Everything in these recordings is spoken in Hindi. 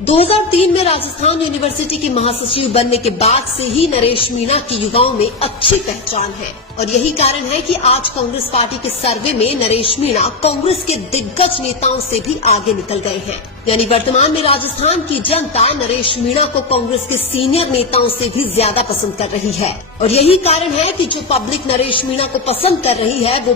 2003 में राजस्थान यूनिवर्सिटी की महासचिव बनने के बाद से ही नरेश मीणा की युवाओं में अच्छी पहचान है और यही कारण है कि आज कांग्रेस पार्टी के सर्वे में नरेश मीणा कांग्रेस के दिग्गज नेताओं से भी आगे निकल गए हैं। यानी वर्तमान में राजस्थान की जनता नरेश मीणा को कांग्रेस के सीनियर नेताओं से भी ज्यादा पसंद कर रही है और यही कारण है कि जो पब्लिक नरेश मीणा को पसंद कर रही है वो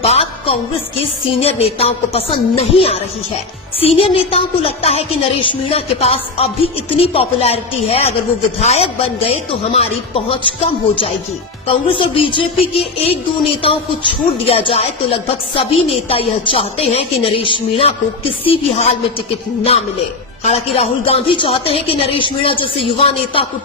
बात कांग्रेस के सीनियर नेताओं को पसंद नहीं आ रही है। सीनियर नेताओं को लगता है कि नरेश मीणा के पास अभी इतनी पॉपुलैरिटी है, अगर वो विधायक बन गए तो हमारी पहुंच कम हो जाएगी। कांग्रेस और बीजेपी के एक दो नेताओं को छोड़ दिया जाए तो लगभग सभी नेता यह चाहते हैं कि नरेश मीणा को किसी भी हाल में टिकट न मिले। हालांकि राहुल गांधी चाहते हैं कि नरेश मीणा जैसे युवा नेता को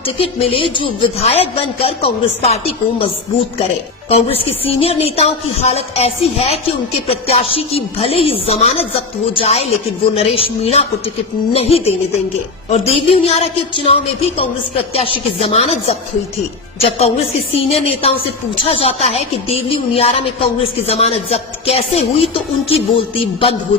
टिकट मिले जो विधायक बनकर कांग्रेस पार्टी को मजबूत करे। कांग्रेस के सीनियर नेताओं की हालत ऐसी है कि उनके प्रत्याशी की भले ही जमानत जब्त हो जाए लेकिन वो नरेश मीणा को टिकट नहीं देने देंगे। और देवली उनियारा के उपचुनाव में भी कांग्रेस प्रत्याशी की जमानत जब्त हुई थी। जब कांग्रेस के सीनियर नेताओं से पूछा जाता है कि देवली उनियारा में कांग्रेस की जमानत जब्त कैसे हुई तो उनकी बोलती बंद हो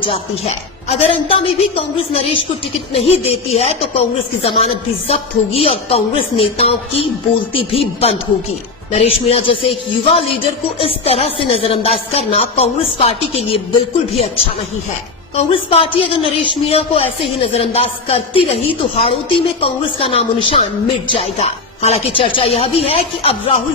जाती है। अगर अंता में भी कांग्रेस नरेश को टिकट नहीं देती है तो कांग्रेस की जमानत भी जब्त होगी और कांग्रेस नेताओं की बोलती भी बंद होगी। नरेश मीणा जैसे एक युवा लीडर को इस तरह से नजरअंदाज करना कांग्रेस पार्टी के लिए बिल्कुल भी अच्छा नहीं है। कांग्रेस पार्टी अगर नरेश मीणा को ऐसे ही नजरअंदाज करती रही तो हाड़ौती में कांग्रेस का नामो निशान मिट जाएगा। हालांकि चर्चा यह भी है कि अब राहुल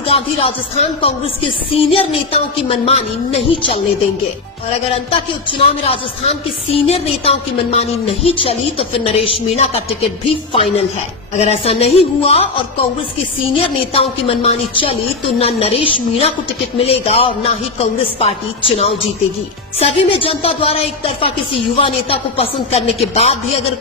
गांधी राजस्थान कांग्रेस के सीनियर नेताओं की मनमानी नहीं चलने देंगे और अगर अंता के उपचुनाव में राजस्थान के सीनियर नेताओं की मनमानी नहीं चली तो फिर नरेश मीणा का टिकट भी फाइनल है। अगर ऐसा नहीं हुआ और कांग्रेस के सीनियर नेताओं की मनमानी चली तो न नरेश मीणा को टिकट मिलेगा और न ही कांग्रेस पार्टी चुनाव जीतेगी। सर्वे में जनता द्वारा एक तरफा किसी युवा नेता को पसंद करने के बाद भी अगर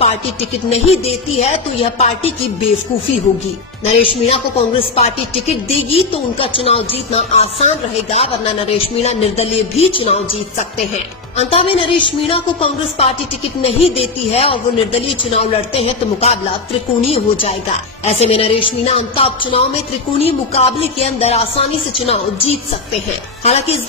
पार्टी टिकट नहीं देती है तो यह पार्टी की बेवकूफी होगी। नरेश मीणा को कांग्रेस पार्टी टिकट देगी तो उनका चुनाव जीतना आसान रहेगा, वरना नरेश मीणा निर्दलीय भी चुनाव जीत सकते हैं। अंत में नरेश मीणा को कांग्रेस पार्टी टिकट नहीं देती है और वो निर्दलीय चुनाव लड़ते हैं तो मुकाबला त्रिकोणीय हो जाएगा। ऐसे में नरेश मीणा अंता उपचुनाव में त्रिकोणीय मुकाबले के अंदर आसानी से चुनाव जीत सकते हैं। हालांकि इस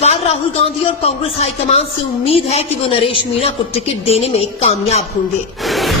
बार राहुल गांधी और कांग्रेस हाईकमान से उम्मीद है कि वो नरेश मीणा को टिकट देने में कामयाब होंगे।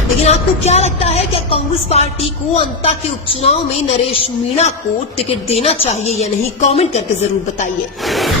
लेकिन आपको क्या लगता है, क्या कांग्रेस पार्टी को अंता के उपचुनाव में नरेश मीणा को टिकट देना चाहिए या नहीं? कमेंट करके जरूर बताइए।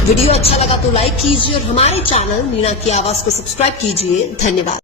वीडियो अच्छा लगा तो लाइक कीजिए और हमारे चैनल मीणा की आवाज को सब्सक्राइब कीजिए। धन्यवाद।